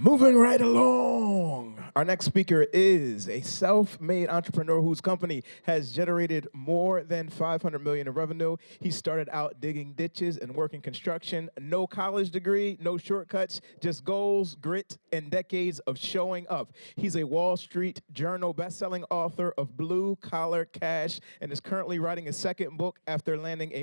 Moving right along. Our next speaker is a self-made entrepreneur whose company has generated more than $500 million in revenue. He started out digging ditches and working construction. No college degree, no shortcuts, just goals, grit, and decades of showing up. He's a Wall Street Journal best-selling author of Blue Collar Cash and is currently writing his second book after landing a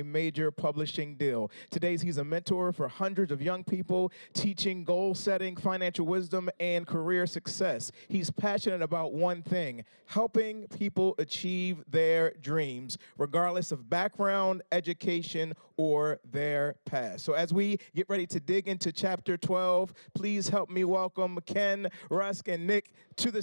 major publishing deal. Today, he's a mentor for hundreds of young people, teaching goal setting, financial wisdom, and career success. He's passionate about one thing: helping people achieve their dreams, regardless of background, education, or their past. So as we get ready to dig into chapter 12, please help me welcome Ken, Rusk, and Nick to the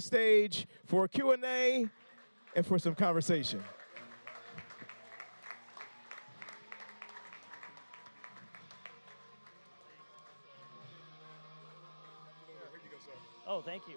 stage for Q&A and for some conversation. Oh, thank you.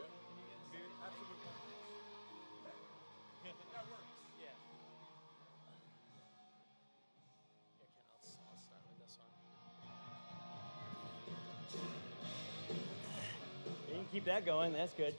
You can keep that going. That's good.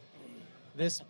This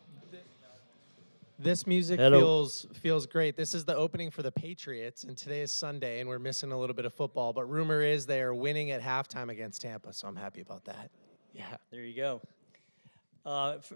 music feels great. This is the opening for the Patriots, and today is Sunday, and we're missing a little bit of football. But rumor is they are winning at halftime against Tampa, so I'm happy about that. Yeah, there you go.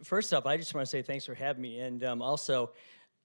First off, I just want to say thanks for having me. And also,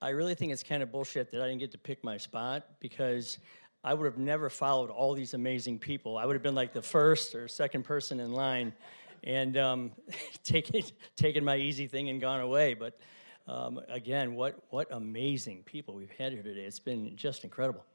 I really think it's kind of bullshit that I didn't get to pick my spot, because I would have never followed all these amazing people. I would have been like the first or second person in line and taken my easy thing and gone away. But again, what amazing people we've had here today. It's been just incredible.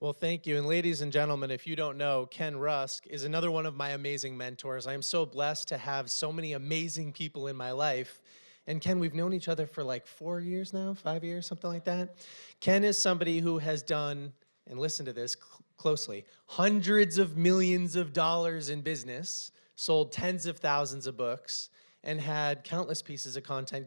Well, thank you. And ladies and gentlemen, if you don't know, Ken Rusk is another one of my amazing mentors. I am so blessed to have so many amazing people in my life. And Ken, we've known each other for like 4 years now, 5 years, something like that. Ken is somebody who has done, and listen to this closely, hundreds of millions of dollars in business, sold tens of thousands of books, and had countless pieces of content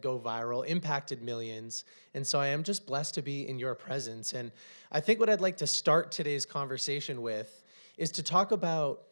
go viral, impacted millions. And so I am just blessed to be in your presence. And I think what I'd like to start today's conversation with is to talk about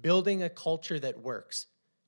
building a culture that works.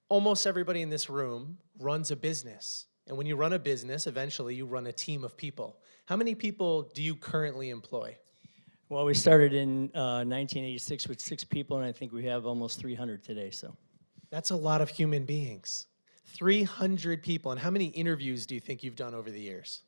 Almost everybody in this room runs a business. And when you run a business, eventually you run a team of people. How many people do you currently employ? Well, we started in 1986 with 6 people, and I think we have almost 300 today. So that's a lot of human beings. 300 people. And how many interviews do you think you've done over the years?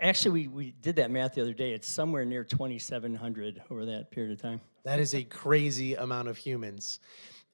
Actually, we did that math the other day. It's somewhere near 2,700 over that period of time. That is a crazy amount of humans.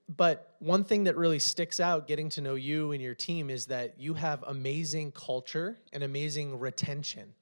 But one thing that really sticks out getting to know you and your team is that you have amazing culture and amazing retention.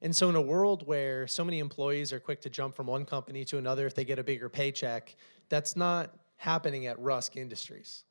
And so in a world where so many employees are quick to jump from one company to another if they get a bigger paycheck, that's not happening at Rusk Industries.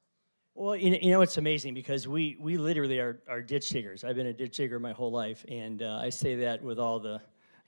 Well, you know, it's amazing because we literally are ditch diggers. I've been a ditch digger my whole life, and I say that with all the,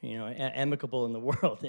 amicable in the world.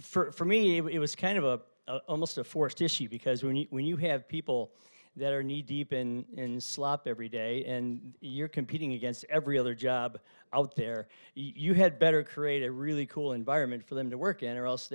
For me, it was kind of almost a forced issue, because when you have people that are knee deep in slop every day, and you're competing against every other job out there, you had better create a really cool environment for them to work in, or else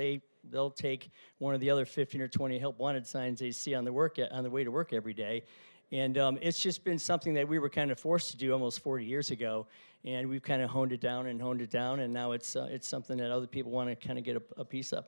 they'll take one of the other 15 or 20 help wanted signs they see on the way to work every day. And it's just been something that we were kind of forced to do almost 40 years ago, and we've kind of honed it down, and now it's something that other people want to kind of get a piece of.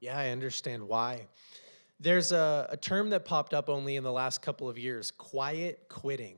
Yeah, I understand why. There's a term that popped up only in the last couple of years, quiet quitting,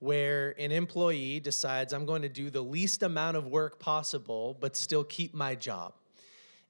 where an employee decides, I'm going to do the least amount of work possible, but still keep my job.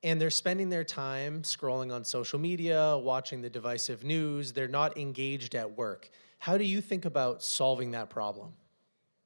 And they're spending their time scrolling on social media, watching the divisive news. They're not engaged at work. How do you think about solving that problem?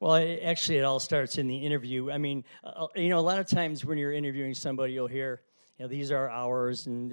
Well, it all starts in the interview. I mean, a lot of times when you're interviewing somebody, you'll hear, these are hours, and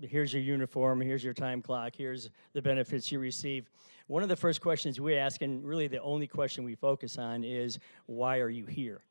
here's your uniform, here's your time clock, here's the benefits you receive. One of the first questions we ask, and really the only question we focus on, is, why are you here?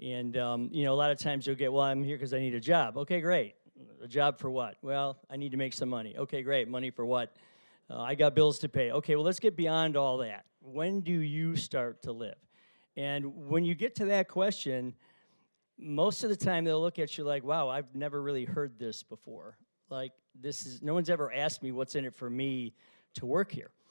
And, a lot of times you'll get, well, I'm here because I need a job. Okay, great. A job for what? Well, I need to make some money. Okay, great. Money for what? I got bills to pay. Okay, well, let's get beyond all that. When do you start to live? And when you get to that question, most of the time they'll look at you like, wow, I've never really heard this before. Like, no one's ever asked me what's in it for me to work here.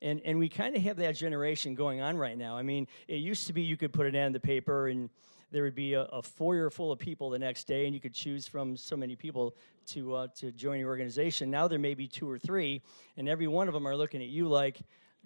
And we kind of have that generation going on right now. I mean, it used to be you could put an ad in the paper and there would be a foyer full of people the next day, and you could choose from so many people to join your organization. Now there may be 2 or 3, and every one of them are looking at you like,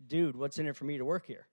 dude, what's in it for me to work here?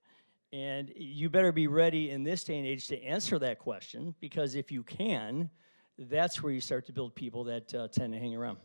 And you better be ready in this day and age to answer that question, because if you can, that's where you start to build people that tend to hang around.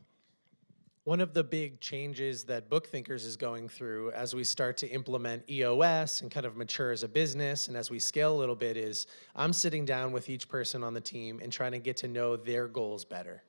One of the big changes that BookThinkers is going through as we start to implement EOS and kind of mature as a business and as we scale a little bit is I'm sitting down with each person on the team and trying to get to know their goals better.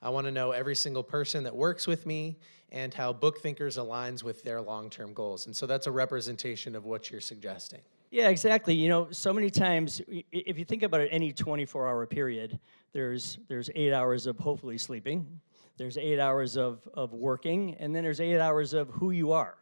I want to know every single person that works with me and how BookThinkers aligns with their long-term goals. And so that's a representation of what you're suggesting. Yeah, exactly. You know, so many times, if you think about it, any 24-hour period, there's 8 hours of hopefully sleeping. There's 8 hours of working, and then there's 8 hours of who you are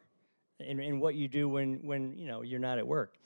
and what you do when you know, you're not at work.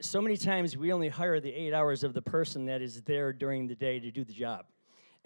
So many times we only hire the 8 hours of the person that is there during the day to do the job.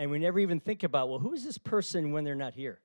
And we never even think about, well, who is this person when they're not here?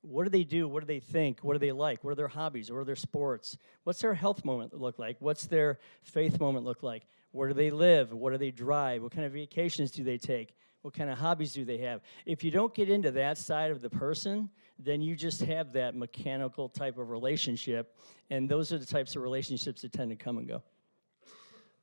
What do they do? What do they think? What do they like? What are their hobbies? What are their sports? What's their health moment look like? What's their faith moment look like? Where do they live? What do they drive? What kind of vacations do they take? What kind of hobbies do they have? If you don't get into that side of the person, then you just have that mechanical type of relationship, and those are the types of relationships that tend to come and go.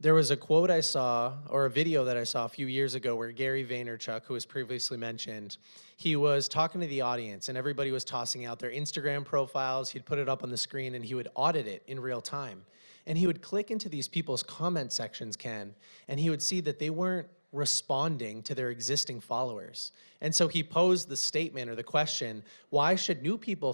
There was a quote I saw, or a video that I saw a few years ago where Gary Vaynerchuk, who was previously mentioned, he was talking to the audience and everybody was tossing out their Instagram profiles. He'd put it up on the screen and he would audit it in real time. And he would click into these people's comment sections, Ken, and he would see that they weren't responding to their existing followers. And so he posed the statement or the question, why should new people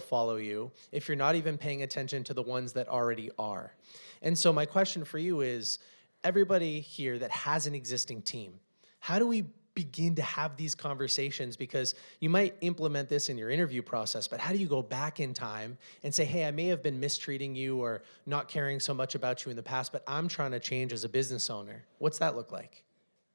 follow you if you're not even paying attention to the ones that already are? And so my question for you is, everybody here that has an existing team, how do we begin to have these conversations? Because you might implement this in your interview process, but how do you go back in time and say, hey, I may have been mistreating you or not caring so much about you in the past, but I'm trying to change as a business owner? What's that look like?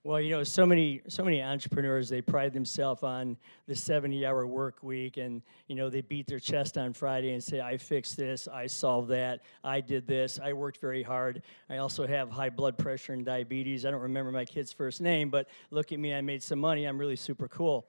Well, you know, so many entrepreneurs, they pride themselves on the 70-hour work week, and, you know, they beat their chest on Friday and say, I fixed this, I solved that, I did this, I worked very hard. I also have high blood pressure and diabetes. I don't remember my kid's first name, but look at me, I made some money, I'm really super cool.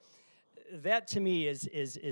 That to me is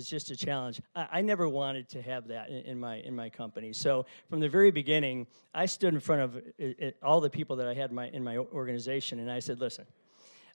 just a challenge. I never wanted to have that in my company. So from the very beginning, I stood in front of all the people that I had in my organization, and I said, listen,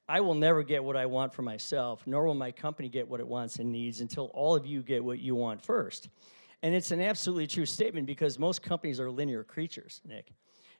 I will never get what I want for myself, nor will my company get what it wants and needs until all of you get what you want first. And it's an absolutely true statement, because most companies are linear creatures, Nick.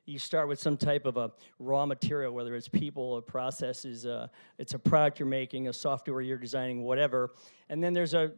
You start with some type of a raw material, whether it's people, a processes, it's a product you're making, a software you're designing, whatever. And then there's a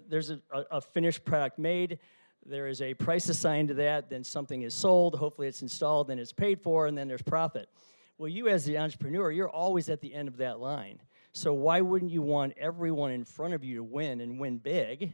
finished product made. There is a price assigned to that. Then something is sold. Hopefully it's installed. Then it's paid for. And then there's profit. Well, you as the entrepreneur, you're always at the end of that line. So why wouldn't you want everyone in front of you to win and win big?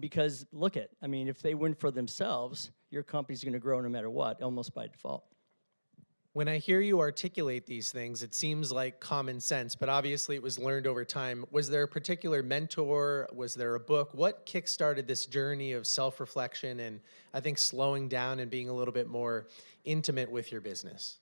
Because look at, I mean, if they win for themselves, your company's going to grow no matter what, almost by default. When I hear you articulate these things, it seems like common sense, but obviously it was learned over time. Was there a particular mentor? Was there a book? What kickstarted this journey of self-reflection and I think slowing down and being a little bit more intimate with your business?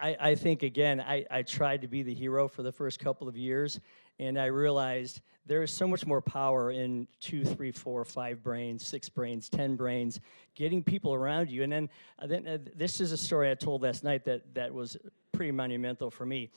I think, again, I tried to be the hero for the first couple of years, and I realized there is so much more power in 2, 3, 4, 5 brains, 6 brains, 10 brains, getting people around you. And then this is a story I told last night that was pretty monumental for me.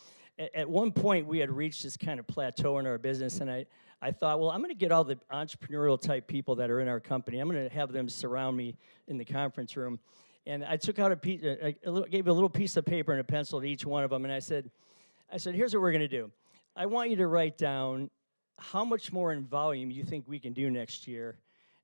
At one point, we had reached this kind of plateau in our business, and I thought, well, I'm going to get all the entrepreneurial type people that are in our company. I'm going to have them surround me in the conference room. And I took out gave a little piece of paper and a pencil to each one of them, and I said, here's what we're going to do. I want you to write down how much more in volume you think we can do next year.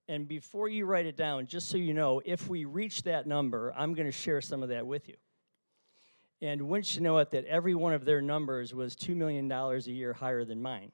And before you write it down, just so you know, if we reach that number, I'm going to share some of that with you. And wouldn't you know it, that every one of their numbers was $2 million a year higher than mine.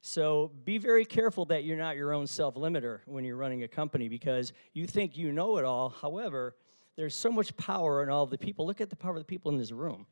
So be very careful that you're not your own self-limiter when you're running a company, because you think you know it all. However, there's so much power in all the people. Look at the power of the people in this room.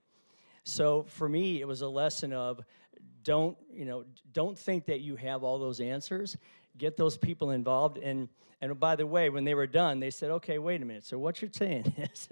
So for me, it was a lesson of don't think that you have all those answers. get those people involved. And by the way, when they were done, they said, okay, wait a minute. So what you're saying is,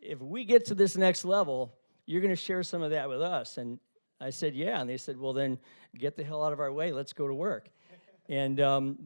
if we get to this next level, you're going to share some of that with us. And I said, yeah. And they said, well, then get the hell out of our way. Let's go to work. And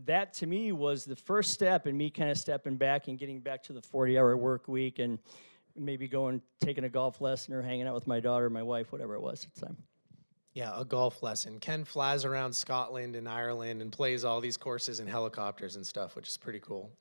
that, to me, was the first step in me kind of stepping back and getting back to the 40-hour work week and maybe taking a golf lesson or hanging out with my daughter, my wife, whatever it was at the time. Yeah, a golf lesson. Ken flies around Scotland and Ireland and plays all these courses in helicopters and stuff, which is pretty cool.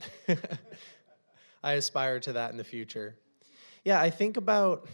I aspire to that in the future. Yeah, I think about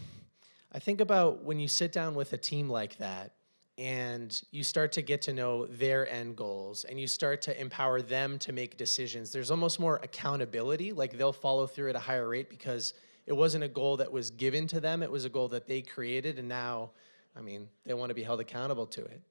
when you sit down with a team like that and you start to get to know their end goals and you start to empower them to make decisions. There's almost more accountability, like they'll follow through at a higher rate because it wasn't a goal that was given to them, it was a goal that they created, and now, I mean, they want to be held accountable to it.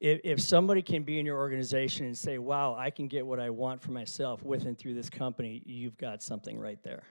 If somebody can be in your organization and say, wow, I can get what I want for myself with and through this company, you've got something right there.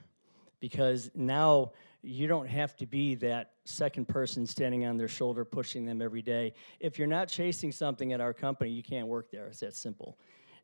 Because now you don't have to be that second person standing on their shoulder pushing them every day. If you're not chasing something at our company, you can't work there. It's that simple.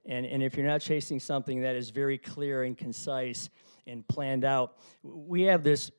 And if you're not chasing something that is very clear and concise and planned out, we have this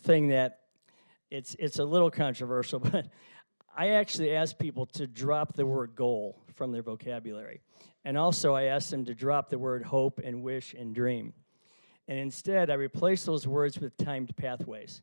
thing that it's a little controversial, but I actually ask people to drop the word goal from their vocabulary. And also I ask them to drop the word hope and wish and dream. And instead, I replace those words with timed pathways,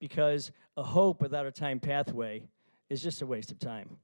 because a hope without a timed pathway is just a waste of time.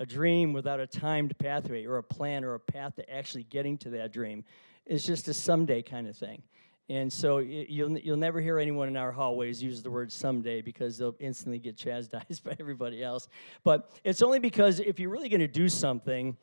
A dream without a timed pathway or a plan or a path to actually getting to that dream is just a someday kind of thing. And so you'll never hear anyone in our hallways use the word someday, because they'll instantly get chastised by everybody else. But it's only because if you're really going to do something,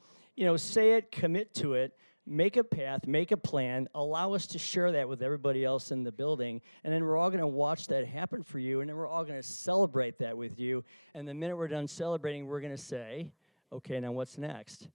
say it, commit to it, make a path, make a plan, allow us to share that with everybody else in the building, and then we're all going to watch that happen for you, and then we're all going to celebrate that with you. And the minute we're done celebrating, we're going to say, okay, now what's next?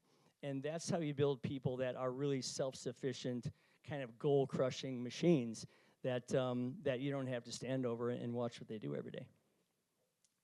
And that's how you build people that are really self-sufficient, kind of goal-crushing machines that you don't have to stand over and watch what they do every day.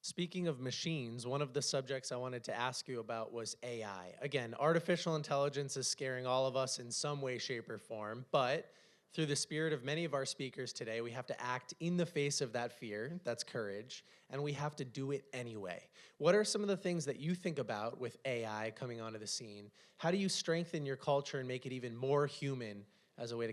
Speaking of machines, one of the subjects I wanted to ask you about was AI. Again, artificial intelligence is scaring all of us in some way, shape, or form, but through the spirit of many of our speakers today, we have to act in the face of that fear, that's courage, and we have to do it anyway. What are some of the things that you think about with AI coming onto the scene? How do you strengthen your culture and make it even more human as a way to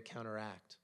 counteract?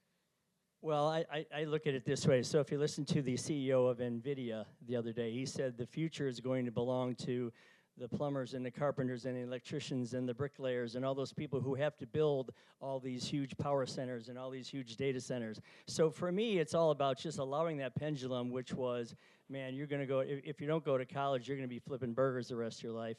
Well, I look at it this way. So if you listen to the CEO of NVIDIA the other day, he said the future is going to belong to the plumbers and the carpenters and the electricians and the bricklayers and all those people who have to build all these huge power centers and all these huge data centers. So for me, it's all about just allowing that pendulum, which was, man, you're going to go, if you don't go to college, you're going to be flipping burgers the rest of your life.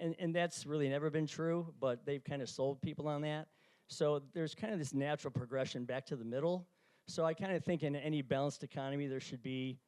And that's really never been true, but they've kind of sold people on that. So there's kind of this natural progression back to the middle. So I kind of think in any balanced economy, there should be,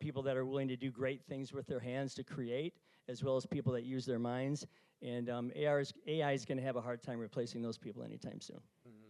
people that are willing to do great things with their hands to create, as well as people that use their minds. And AI is going to have a hard time replacing those people anytime soon. Mm-hmm.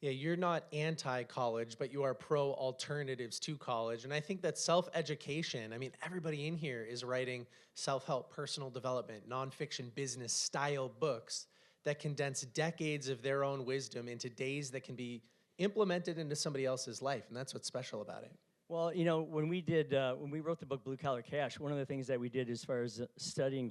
Yeah, you're not anti-college, but you are pro-alternatives to college. And I think that self-education, everybody in here is writing self-help, personal development, nonfiction, business style books that condense decades of their own wisdom into days that can be implemented into somebody else's life, and that's what's special about it. Well, when we wrote the book Blue Collar Cash, one of the things that we did as far as studying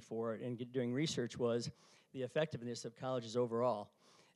for it and doing research was the effectiveness of colleges overall.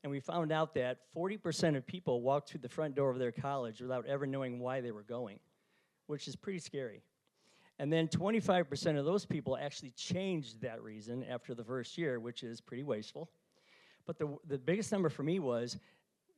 And we found out that 40% of people walked through the front door of their college without ever knowing why they were going, which is pretty scary. And then 25% of those people actually changed that reason after the first year, which is pretty wasteful. But the biggest number for me was,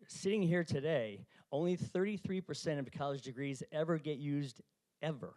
sitting here today, only 33% of college degrees ever get used, ever.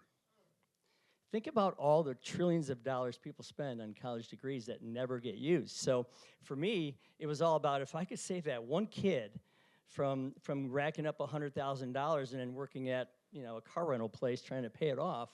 Think about all the trillions of dollars people spend on college degrees that never get used. So for me, it was all about, if I could save that one kid from racking up $100,000 and then working at a car rental place trying to pay it off,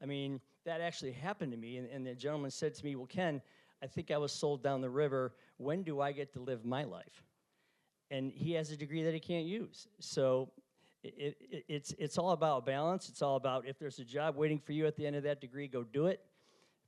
that actually happened to me. And the gentleman said to me, well, Ken, I think I was sold down the river. When do I get to live my life? And he has a degree that he can't use. So it's all about balance. It's all about, if there's a job waiting for you at the end of that degree, go do it.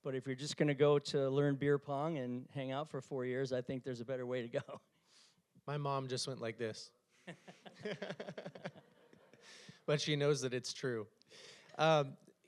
But if you're just going to go to learn beer pong and hang out for 4 years, I think there's a better way to go. My mom just went like this. But she knows that it's true.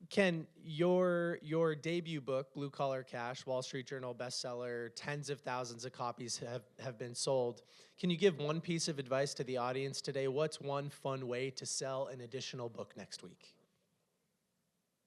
Ken, your debut book, Blue Collar Cash, Wall Street Journal bestseller, tens of thousands of copies have been sold. Can you give one piece of advice to the audience today? What's one fun way to sell an additional book next week?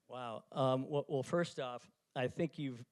Wow. Well, first off, I think you've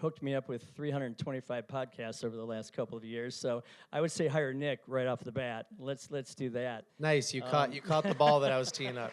hooked me up with 325 podcasts over the last couple of years. So I would say hire Nick right off the bat. Let's do that. Nice. You caught the ball that I was teeing up.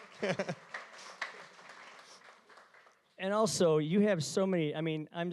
And also, you have so many. I mean, I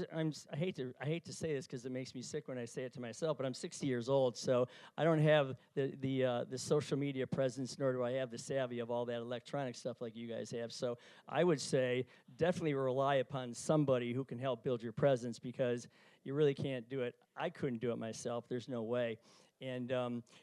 hate to say this because it makes me sick when I say it to myself. But I'm 60 years old, so I don't have the social media presence, nor do I have the savvy of all that electronic stuff like you guys have. So I would say definitely rely upon somebody who can help build your presence, because you really can't do it. I couldn't do it myself. There's no way. And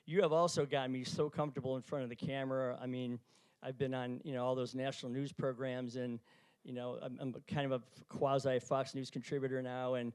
you have also gotten me so comfortable in front of the camera. I mean, I've been on all those national news programs, and I'm kind of a quasi Fox News contributor now, and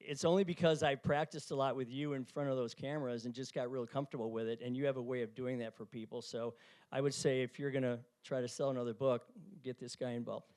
it's only because I practiced a lot with you in front of those cameras and just got real comfortable with it, and you have a way of doing that for people. So I would say if you're going to try to sell another book, get this guy involved.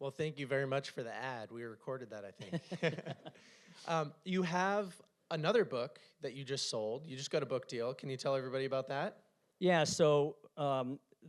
Well, thank you very much for the ad. We recorded that, I think. You have another book that you just sold. You just got a book deal. Can you tell everybody about that? Yeah, so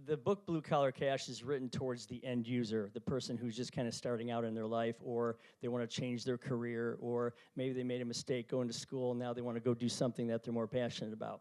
the book Blue Collar Cash is written towards the end user, the person who's just kind of starting out in their life, or they want to change their career, or maybe they made a mistake going to school and now they want to go do something that they're more passionate about.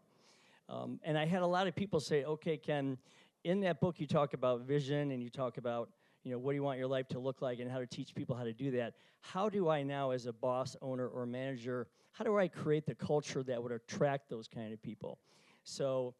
And I had a lot of people say, okay, Ken, in that book you talk about vision and you talk about what do you want your life to look like and how to teach people how to do that. How do I now, as a boss, owner, or manager, how do I create the culture that would attract those kind of people? So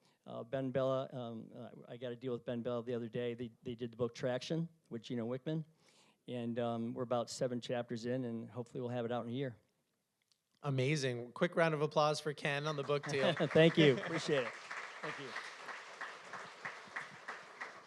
Ben Bella, I got a deal with Ben Bella the other day. They did the book Traction with Gino Wickman, and we're about 7 chapters in, and hopefully we'll have it out in a year. Amazing. Quick round of applause for Ken on the book deal. Thank you. Appreciate it. Thank you.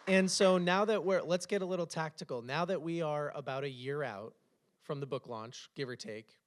And so now that let's get a little tactical. Now that we are about a year out from the book launch, give or take,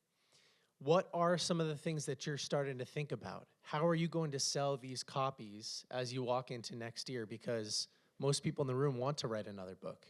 what are some of the things that you're starting to think about? How are you going to sell these copies as you walk into next year? Because most people in the room want to write another book.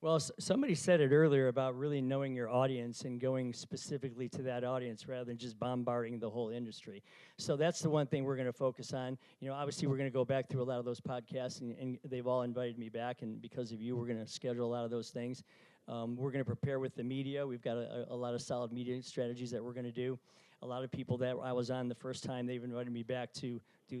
Well, somebody said it earlier about really knowing your audience and going specifically to that audience rather than just bombarding the whole industry. So that's the one thing we're going to focus on. Obviously, we're going to go back through a lot of those podcasts, and they've all invited me back, and because of you, we're going to schedule a lot of those things. We're going to prepare with the media. We've got a lot of solid media strategies that we're going to do. A lot of people that I was on the first time, they've invited me back to do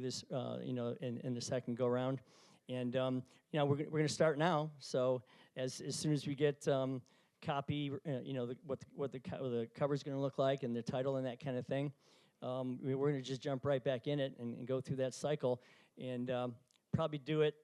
this, in the second go-round. And, we're going to start now. So as soon as we get copy, what the cover's going to look like and the title and that kind of thing, we're going to just jump right back in it and go through that cycle and probably do it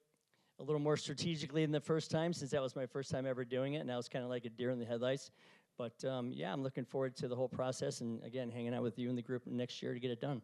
a little more strategically than the first time, since that was my first time ever doing it, and I was kind of like a deer in the headlights. But, I'm looking forward to the whole process and, again, hanging out with you and the group next year to get it done.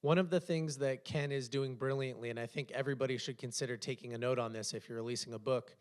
One of the things that Ken is doing brilliantly, and I think everybody should consider taking a note on this if you're releasing a book,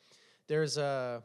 there's a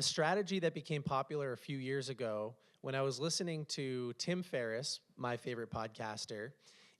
strategy that became popular a few years ago when I was listening to Tim Ferriss, my favorite podcaster,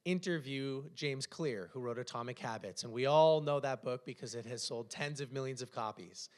interview James Clear, who wrote Atomic Habits. And we all know that book because it has sold tens of millions of copies.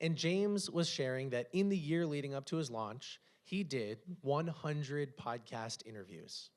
And James was sharing that in the year leading up to his launch, he did 100 podcast interviews.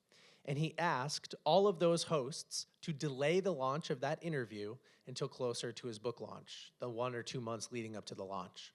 And he asked all of those hosts to delay the launch of that interview until closer to his book launch, the 1 or 2 months leading up to the launch.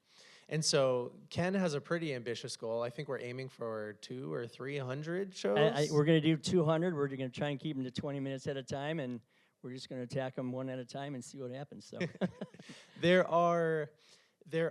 And so Ken has a pretty ambitious goal. I think we're aiming for 200 or 300 shows. We're going to do 200. We're going to try and keep them to 20 minutes at a time, and we're just going to attack them one at a time and see what happens. So There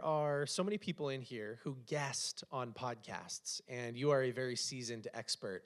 are so many people in here who guest on podcasts, and you are a very seasoned expert.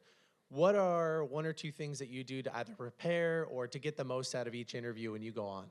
What are 1 or 2 things that you do to either prepare or to get the most out of each interview when you go on?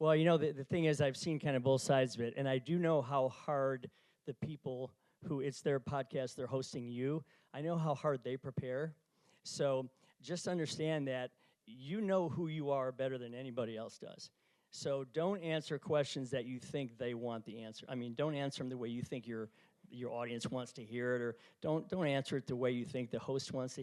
Well, the thing is, I've seen kind of both sides of it, and I do know how hard the people who it's their podcast, they're hosting you, I know how hard they prepare. So just understand that you know who you are better than anybody else does. So don't answer questions that you think they want the answer. I mean, don't answer them the way you think your your audience wants to hear it, or don't answer it the way you think the host wants to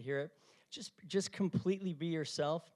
hear it. Just completely be yourself.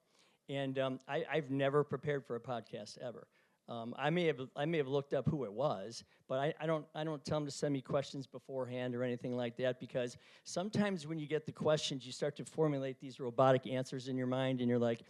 And I've never prepared for a podcast ever. I may have looked up who it was, but I don't tell them to send me questions beforehand or anything like that, because sometimes when you get the questions, you start to formulate these robotic answers in your mind, and you're like,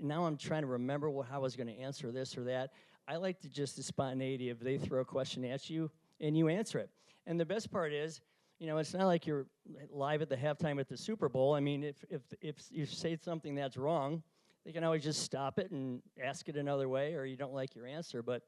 now I'm trying to remember how I was going to answer this or that. I like to just the spontaneity of they throw a question at you and you answer it. And the best part is, it's not like you're live at the halftime at the Super Bowl. I mean, if you say something that's wrong, they can always just stop it and ask it another way, or you don't like your answer. But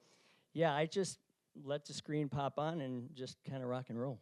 yeah, I just let the screen pop on and just kind of rock and roll.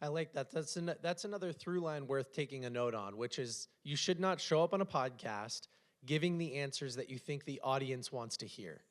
I like that. That's another through line worth taking a note on, which is you should not show up on a podcast giving the answers that you think the audience wants to hear.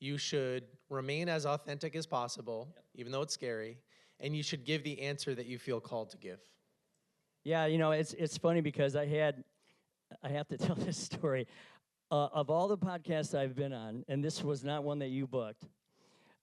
You should remain as authentic as possible, even though it's scary, and you should give the answer that you feel called to give. Yeah, it's funny because I have to tell this story. Of all the podcasts I've been on, and this was not one that you booked,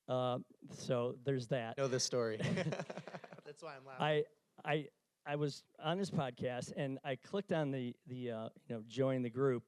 so there's that. I know this story. That's why I'm laughing. I was on this podcast, and I clicked on the join the group,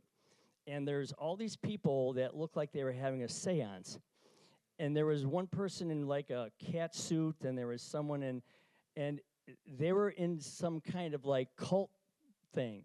and there's all these people that look like they were having a seance. And there was one person in like a cat suit, and there was someone and they were in some kind of like cult thing.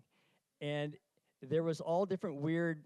And there was all different weird,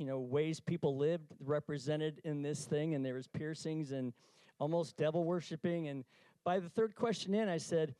ways people lived represented in this thing, and there was piercings and almost devil worshiping. And by the third question in, I said,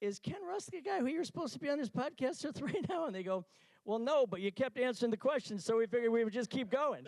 "Is Ken Rusk the guy who you're supposed to be on this podcast with right now?" And they go, "Well, no, but you kept answering the questions, so we figured we would just keep going."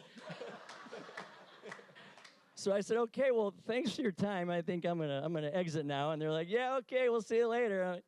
So I said, "Okay, well, thanks for your time. I think I'm gonna exit now." And they're like, "Yeah, okay, we'll see you later."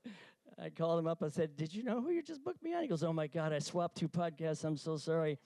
I called him up. I said, "Did you know who you just booked me on?" He goes, "Oh my God, I swapped 2 podcasts. I'm so sorry."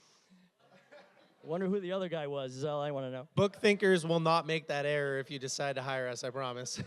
Wonder who the other guy was, is all I want to know. BookThinkers will not make that error if you decide to hire us, I promise.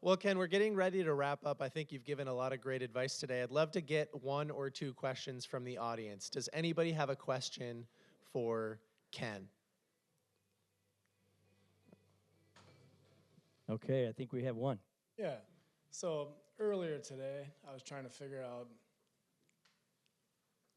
Well, Ken, we're getting ready to wrap up. I think you've given a lot of great advice today. I'd love to get 1 or 2 questions from the audience. Does anybody have a question for Ken? Okay, I think we have one. Yeah. So earlier today, I was trying to figure out,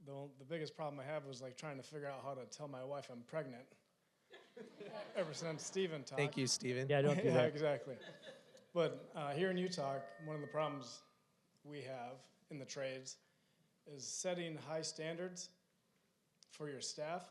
the biggest problem I have was like trying to figure out how to tell my wife I'm pregnant. Ever since Steven talked. Thank you, Steven. Yeah, don't do Yeah, that. exactly. But hearing you talk, one of the problems we have in the trades is setting high standards for your staff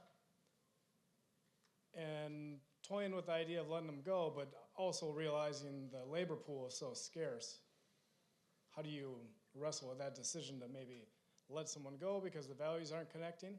and toying with the idea of letting them go, but also realizing the labor pool is so scarce. How do you wrestle with that decision to maybe let someone go because the values aren't connecting,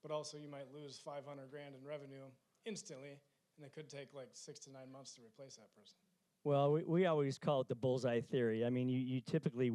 but also you might lose 500 grand in revenue instantly, and it could take like 6 to 9 months to replace that person? Well, we always call it the bullseye theory. I mean, you typically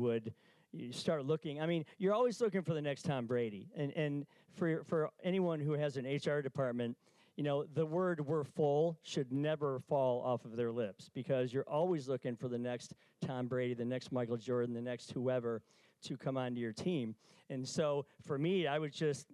you start looking. I mean, you're always looking for the next Tom Brady. And for anyone who has an HR department, the word "we're full" should never fall off of their lips, because you're always looking for the next Tom Brady, the next Michael Jordan, the next whoever to come onto your team. And so for me, I would just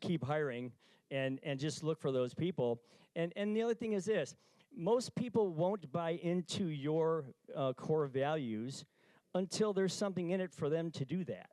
keep hiring and just look for those people. And the other thing is this: most people won't buy into your core values until there's something in it for them to do that.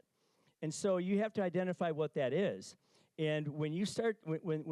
And so you have to identify what that is. And when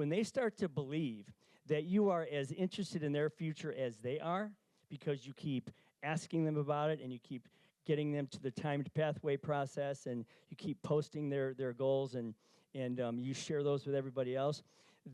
they start to believe that you are as interested in their future as they are, because you keep asking them about it and you keep getting them to the timed pathway process and you keep posting their goals and you share those with everybody else,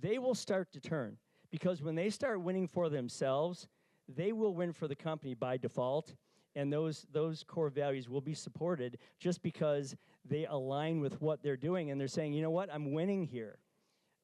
they will start to turn. Because when they start winning for themselves, they will win for the company by default, and those core values will be supported just because they align with what they're doing, and they're saying, you know what, I'm winning here.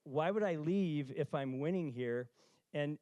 Why would I leave if I'm winning here? And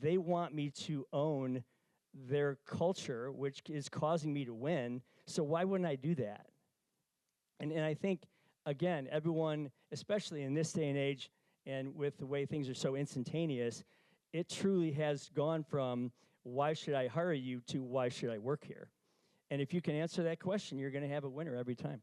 they want me to own their culture, which is causing me to win, so why wouldn't I do that? And I think, again, everyone, especially in this day and age, and with the way things are so instantaneous, it truly has gone from why should I hire you to why should I work here? And if you can answer that question, you're going to have a winner every time.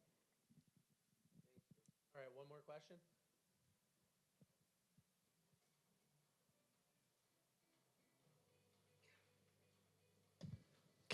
All right, one more question.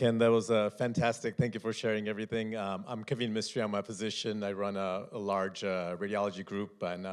Ken, that was fantastic. Thank you for sharing everything. I'm Kevin Mistry on my position. I run a large radiology group, and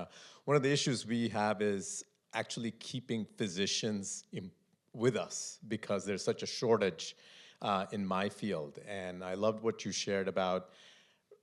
one of the issues we have is actually keeping physicians with us because there's such a shortage in my field. And I loved what you shared about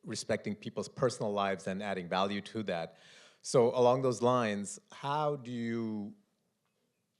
respecting people's personal lives and adding value to that. So along those lines, how do you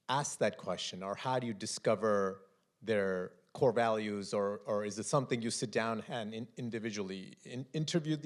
ask that question, or how do you discover their core values, or is it something you sit down and individually interview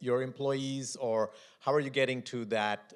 your employees, or how are you getting to that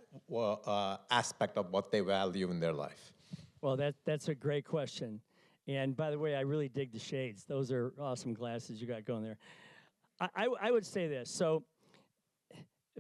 aspect of what they value in their life? Well, that's a great question. And by the way, I really dig the shades. Those are awesome glasses you got going there. I would say this. So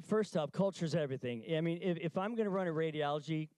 first off, culture's everything. I mean, if I'm going to run a radiology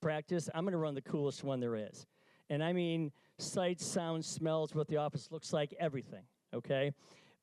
practice, I'm going to run the coolest one there is. And I mean sights, sounds, smells, what the office looks like, everything, okay?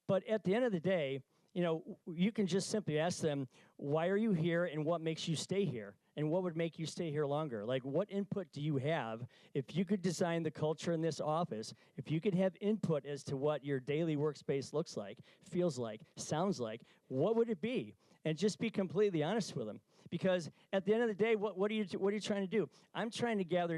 But at the end of the day, you know, you can just simply ask them, why are you here and what makes you stay here? And what would make you stay here longer? Like, what input do you have? If you could design the culture in this office, if you could have input as to what your daily workspace looks like, feels like, sounds like, what would it be? And just be completely honest with them. Because at the end of the day, what are you trying to do? I'm trying to gather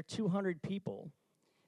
200 people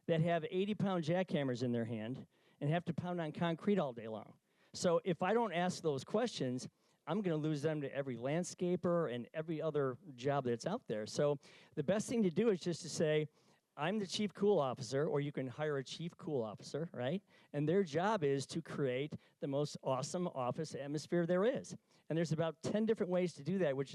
that have 80-pound jackhammers in their hand and have to pound on concrete all day long. So if I don't ask those questions, I'm going to lose them to every landscaper and every other job that's out there. So the best thing to do is just to say, I'm the chief cool officer, or you can hire a chief cool officer, right? And their job is to create the most awesome office atmosphere there is. And there's about 10 different ways to do that, which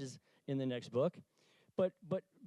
is in the next book. But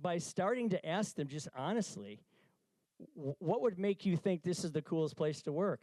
by starting to ask them just honestly, what would make you think this is the coolest place to work?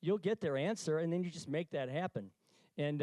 You'll get their answer, and then you just make that happen. And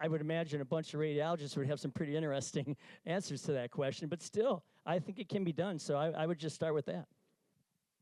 I would imagine a bunch of radiologists would have some pretty interesting answers to that question. But still, I think it can be done. So I would just start with that.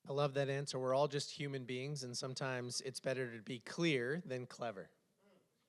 I love that answer. We're all just human beings, and sometimes it's better to be clear than clever.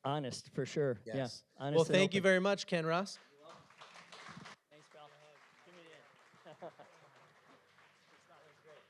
Honest, for sure. Yes. Yeah. Honest Well, thank you open. very much, Ken Rusk. Thanks, pal. Give me the end. That was great.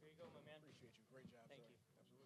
Here you go, my man. Appreciate you. Great job. Thank sir. you.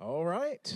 Absolutely. All right.